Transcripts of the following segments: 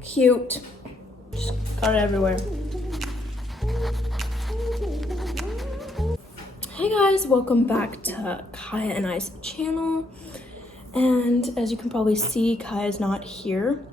Cute. Just got it everywhere. Hey guys, welcome back to Kaya and I's channel. And as you can probably see, Kaya's not here.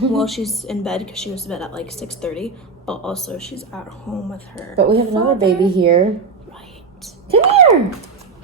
Well, she's in bed because she goes to bed at like 6:30, but also she's at home with her. But we have another baby here. Right. Come here.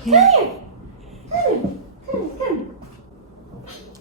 Come here. Come.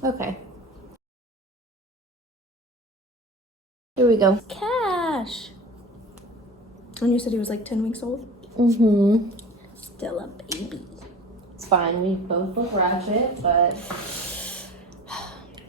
Okay. Here we go. Cash. And you said he was like 10 weeks old? Mm-hmm. Still a baby. It's fine. We both look ratchet, but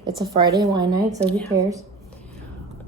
it's a Friday wine night, so who cares?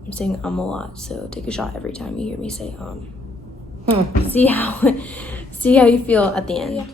I'm saying a lot, so take a shot every time you hear me say See how you feel at the end. Yeah.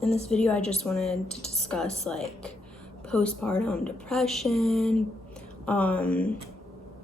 In this video, I just wanted to discuss like postpartum depression,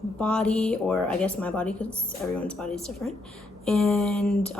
body, or I guess my body, because everyone's body is different, and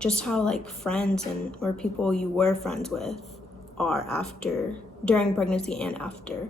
just how like friends or people you were friends with are during pregnancy and after.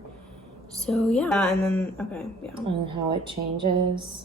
So yeah, and then And how it changes.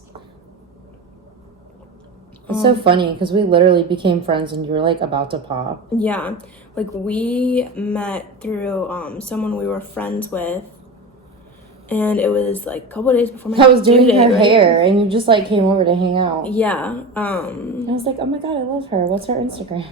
It's so funny because we literally became friends and you were like about to pop. Yeah, like we met through someone we were friends with, and it was like a couple of days before my I was doing her right? hair and you just like came over to hang out. Yeah. I was like, oh my god, I love her. What's her Instagram?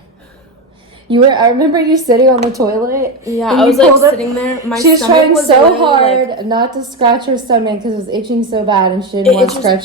I remember you sitting on the toilet. Yeah, I was like sitting there. She was trying so hard not to scratch her stomach because it was itching so bad and she didn't want stretch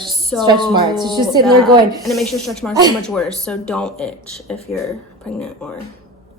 marks. So she's sitting there going. And it makes your stretch marks so much worse. So don't itch if you're pregnant or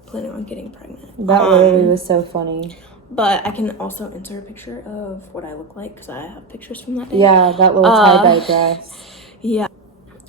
planning on getting pregnant. That literally was so funny. But I can also insert a picture of what I look like because I have pictures from that day. Yeah, that little tie-dye dress. Yeah.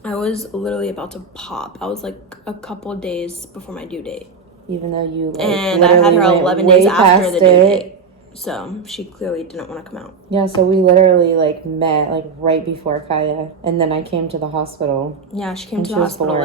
I was literally about to pop. I was like a couple days before my due date. Even though you like, and I had her 11 days after the due date. So she clearly didn't want to come out. Yeah, so we literally like met like right before Kaya. And then I came to the hospital. Yeah, she came to the hospital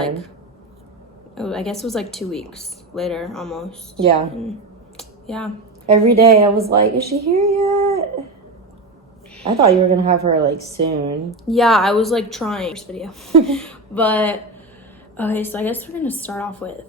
I guess it was like 2 weeks later almost. Yeah. And yeah. Every day I was like, is she here yet? I thought you were going to have her like soon. Yeah, I was like trying this video. But okay, so I guess we're going to start off with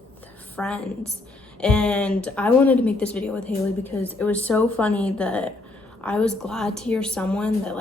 friends. And I wanted to make this video with Haley because it was so funny that I was glad to hear someone that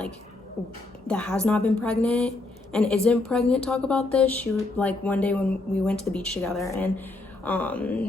has not been pregnant and isn't pregnant talk about this. She like one day when we went to the beach together, and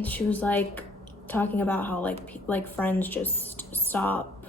she was like talking about how like friends just stop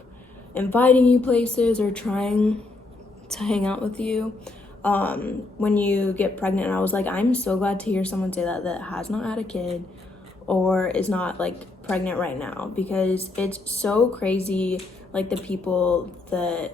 inviting you places or trying to hang out with you when you get pregnant. And I was like, I'm so glad to hear someone say that has not had a kid or is not like pregnant right now, because it's so crazy like the people that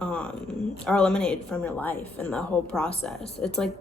are eliminated from your life and the whole process. It's like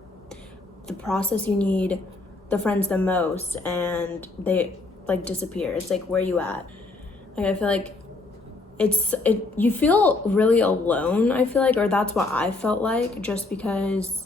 the process you need the friends the most and they like disappear. It's like, where you at? Like I feel like you feel really alone, I feel like, or that's what I felt like, just because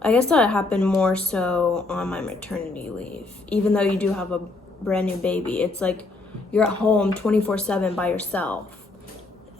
I guess that happened more so on my maternity leave. Even though you do have a brand new baby, it's like you're at home 24/7 by yourself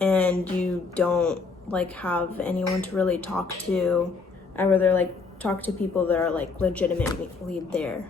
and you don't like have anyone to really talk to. I rather like talk to people that are like legitimately there.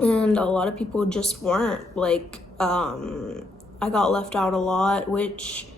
And a lot of people just weren't. Like I got left out a lot, which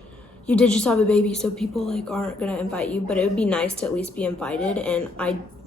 you did just have a baby, so people like aren't gonna invite you, but it would be nice to at least be invited. And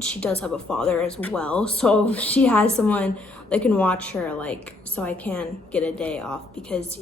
she does have a father as well, so she has someone that can watch her, like, so I can get a day off, because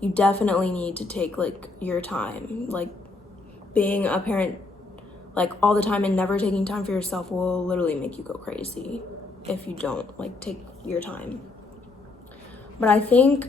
you definitely need to take like your time. Like being a parent like all the time and never taking time for yourself will literally make you go crazy if you don't like take your time. But I think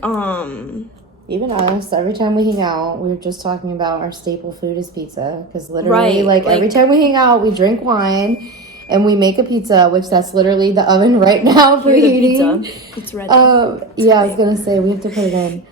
even us, every time we hang out, we were just talking about our staple food is pizza. Because literally, like every time we hang out, we drink wine and we make a pizza, which that's literally the oven right now for eating. It's ready. Yeah, I was going to say, we have to put it in.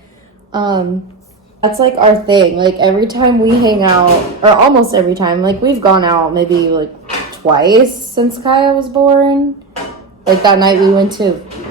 That's like our thing. Like every time we hang out, or almost every time, like we've gone out maybe like twice since Kaya was born. Like that night we went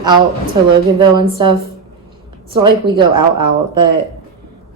out to Loganville and stuff. It's not like we go out, but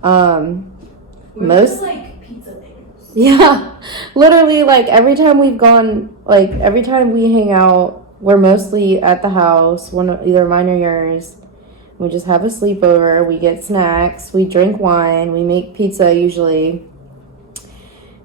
Most like pizza things. Yeah, literally, like every time we hang out, we're mostly at the house, either mine or yours. We just have a sleepover. We get snacks. We drink wine. We make pizza usually,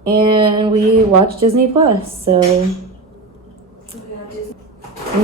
and we watch Disney Plus. So, and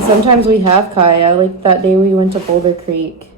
sometimes we have Kaya. Like that day we went to Boulder Creek.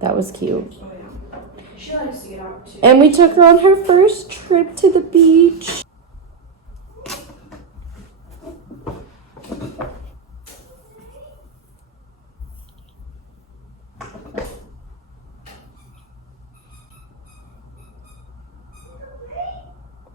That was cute. Oh yeah. She likes to get out too. And we took her on her first trip to the beach.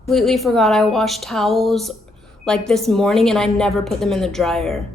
Completely forgot I washed towels like this morning and I never put them in the dryer.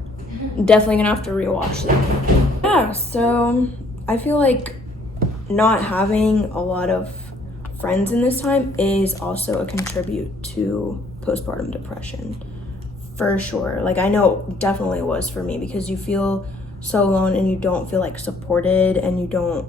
Definitely gonna have to rewash them. Yeah, so I feel like not having a lot of friends in this time is also a contribute to postpartum depression. For sure. Like I know definitely it was for me because you feel so alone and you don't feel like supported and you don't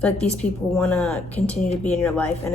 feel like these people want to continue to be in your life, and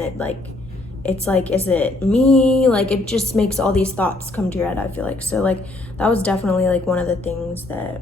it's like, is it me? Like it just makes all these thoughts come to your head, I feel like. So like that was definitely like one of the things that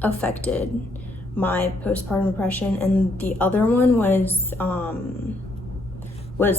affected my postpartum depression. And the other one was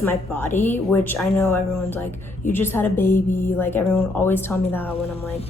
my body, which I know everyone's like, you just had a baby. Like everyone would always tell me that when I'm like,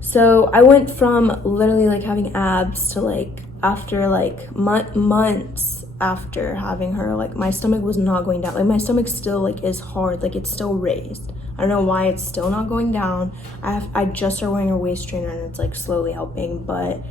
so I went from literally like having abs to like after like months after having her, like my stomach was not going down. Like my stomach still like is hard, like it's still raised. I don't know why it's still not going down. I just started wearing a waist trainer and it's like slowly helping, but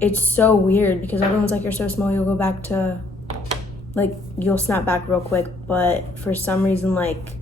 it's so weird because everyone's like, you're so small, you'll go back to like you'll snap back real quick. But for some reason, like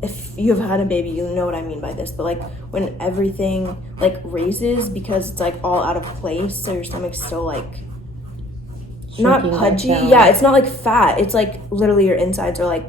if you've had a baby, you know what I mean by this, but like when everything like raises because it's like all out of place, so your stomach's still like not pudgy. Yeah, it's not like fat. It's like literally your insides are like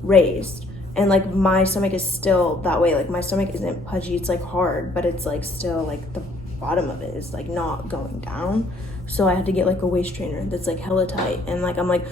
raised. And like my stomach is still that way. Like my stomach isn't pudgy. It's like hard, but it's like still like the bottom of it is like not going down. So I had to get like a waist trainer that's like hella tight. And like I'm like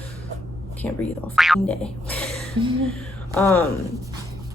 can't breathe all f***ing day.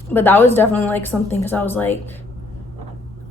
But that was definitely like something because I was like,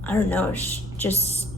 I don't know, just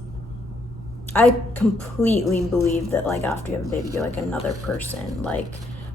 I completely believe that like after you have a baby you're like another person. Like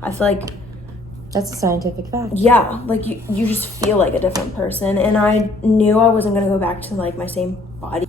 I feel like That's a scientific fact. yeah, like you just feel like a different person. And I knew I wasn't gonna go back to like my same body.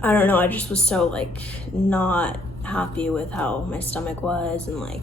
I don't know, I just was so like not happy with how my stomach was and like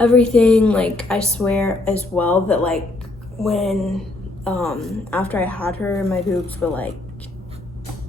everything. Like I swear as well that like when after I had her my boobs were like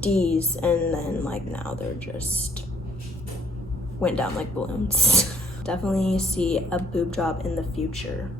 D's, and then like now they're just went down like balloons. Definitely see a boob job in the future.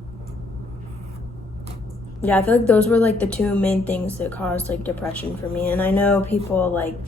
Yeah, I feel like those were like the two main things that caused like depression for me. And I know people like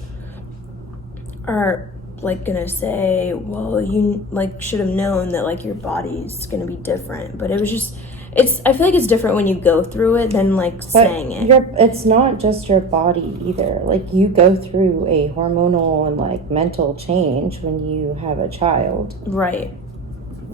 are like gonna say, well, you like should have known that like your body's gonna be different, but it was just I feel like it's different when you go through it than like saying it. It's not just your body either. Like you go through a hormonal and like mental change when you have a child. Right.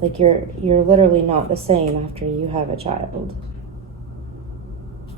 Like you're literally not the same after you have a child.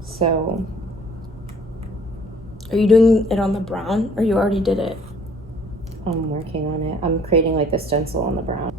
So Are you doing it on the brown or you already did it? I'm working on it. I'm creating like the stencil on the brown.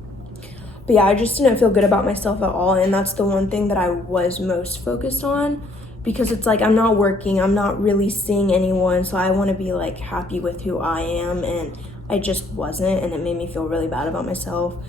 But yeah, I just didn't feel good about myself at all. And that's the one thing that I was most focused on, because it's like I'm not working, I'm not really seeing anyone. So I want to be like happy with who I am. And I just wasn't. And it made me feel really bad about myself.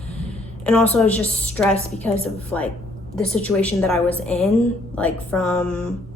And also I was just stressed because of like the situation that I was in. Like from,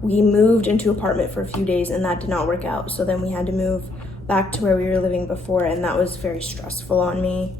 we moved into an apartment for a few days and that did not work out. So then we had to move back to where we were living before. And that was very stressful on me.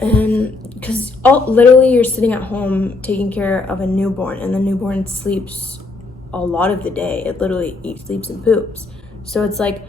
And because literally you're sitting at home taking care of a newborn, and the newborn sleeps a lot of the day. It literally eats, sleeps, and poops. So it's like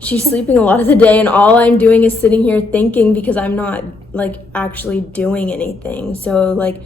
she's sleeping a lot of the day, and all I'm doing is sitting here thinking because I'm not like actually doing anything. So like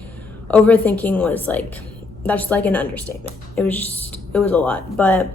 overthinking was like, that's like an understatement. It was a lot. But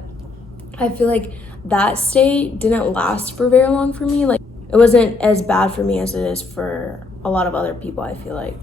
I feel like that state didn't last for very long for me. Like it wasn't as bad for me as it is for a lot of other people, I feel like.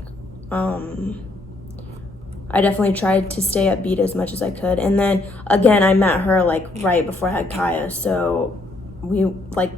I definitely tried to stay upbeat as much as I could. And then, again, I met her, like, right before I had Kaya. So,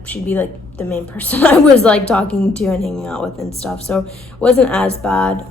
she'd be, like, the main person I was, like, talking to and hanging out with and stuff. So, it wasn't as bad.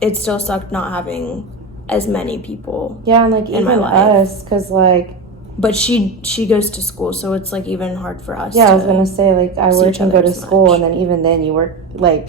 It still sucked not having as many people and, like, in my even life. us, because, like... But she goes to school, so it's, like, even hard for us. Yeah, I was going to say, like, I work and go to school, much. and then even then you work, like...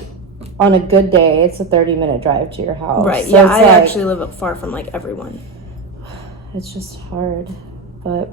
On a good day, it's a 30-minute drive to your house. Right, so yeah, I actually live far from, like, everyone. It's just hard, but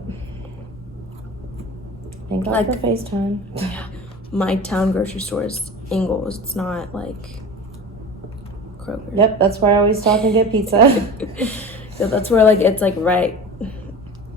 thank God for FaceTime. Yeah, my town grocery store is Ingles. It's not, like, Kroger. Yep, that's where I always stop and get pizza. So that's where, like, it's, like, right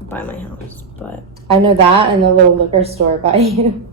by my house, but... I know that and the little liquor store by you.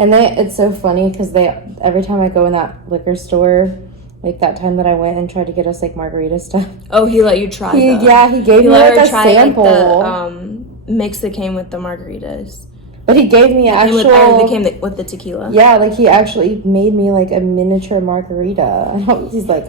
And it's so funny because every time I go in that liquor store, like that time that I went and tried to get us like margarita stuff. Oh, he let you try. He gave me like a sample. Like, the mix that came with the margaritas. But he gave me actual. They came with the tequila. Yeah, like he actually made me like a miniature margarita. He's like,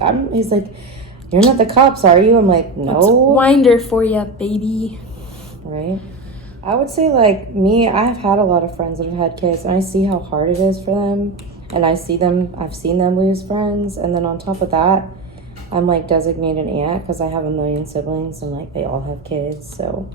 you're not the cops, are you? I'm like, no. That's winder for you, baby. Right. I would say, like, me, I have had a lot of friends that have had kids, and I see how hard it is for them, and I've seen them lose friends, and then on top of that, I'm, like, designated aunt, because I have a million siblings, and, like, they all have kids, so,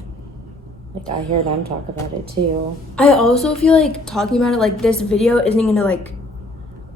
like, I hear them talk about it, too. I also feel like talking about it, like, this video isn't going to, like,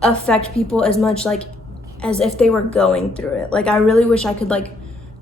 affect people as much, like, as if they were going through it. Like, I really wish I could, like,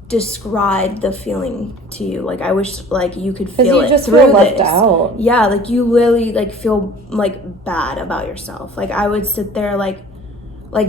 describe the feeling to you. Like, I wish, like, you could feel it through feel left out. Yeah, like, you literally, like, feel, like, bad about yourself. Like, I would sit there, like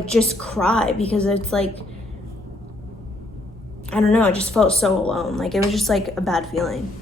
just cry because it's, like, I don't know, I just felt so alone. Like, it was just, like, a bad feeling.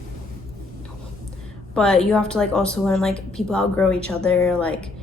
But you have to, like, also learn, like, people outgrow each other, like...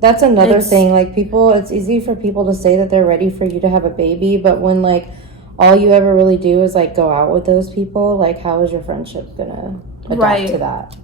That's another thing. Like, it's easy for people to say that they're ready for you to have a baby, but when, like, all you ever really do is, like, go out with those people, like, how is your friendship gonna adapt to that?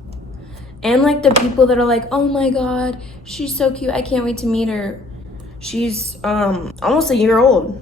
And, like, the people that are like, oh, my God, she's so cute. I can't wait to meet her. She's almost a year old.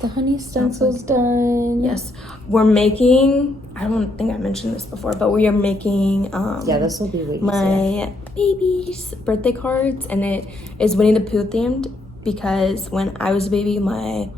The honey stencil's done. Yes. We're making, I don't think I mentioned this before, but we are making yeah, this will be way my baby's birthday cards, and it is Winnie the Pooh themed because when I was a baby, my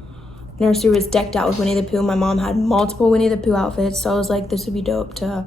nursery was decked out with Winnie the Pooh. My mom had multiple Winnie the Pooh outfits, so I was like, this would be dope to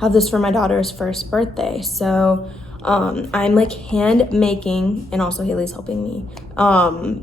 have this for my daughter's first birthday. So I'm like hand making, and also Haley's helping me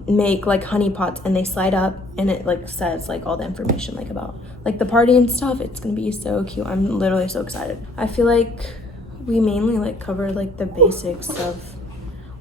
make like honey pots, and they slide up and it like says like all the information like about like the party and stuff. It's gonna be so cute. I'm literally so excited. I feel like we mainly like covered like the basics of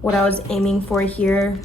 what I was aiming for here.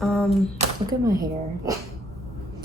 Look at my hair.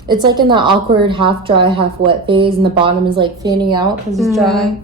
It's like in that awkward half dry, half wet phase, and the bottom is like fanning out because it's dry.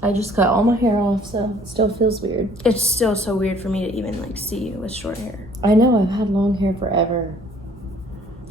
I just cut all my hair off, so it still feels weird. It's still so weird for me to even like see you with short hair. I know, I've had long hair forever.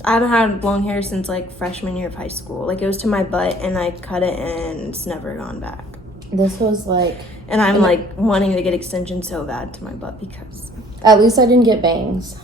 I haven't had long hair since like freshman year of high school. Like it was to my butt and I cut it and it's never gone back. This was like... And I'm like wanting to get extensions so bad to my butt because... At least I didn't get bangs.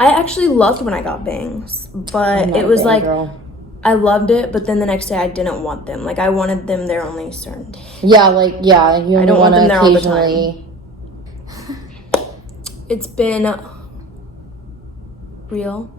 I actually loved when I got bangs, but it was like... Girl. I loved it, but then the next day I didn't want them. Like, I wanted them there only a certain day. Yeah, like, yeah, you I don't want them there all the time. It's been real,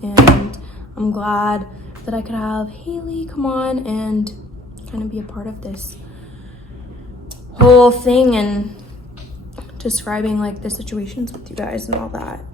and I'm glad that I could have Haley come on and kind of be a part of this whole thing and describing, like, the situations with you guys and all that.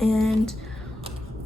And...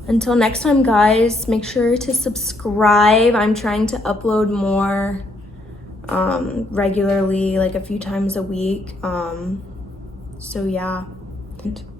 until next time, guys, make sure to subscribe. I'm trying to upload more regularly, like a few times a week. So, yeah.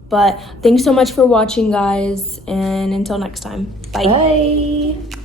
But thanks so much for watching, guys. And until next time, bye. Bye.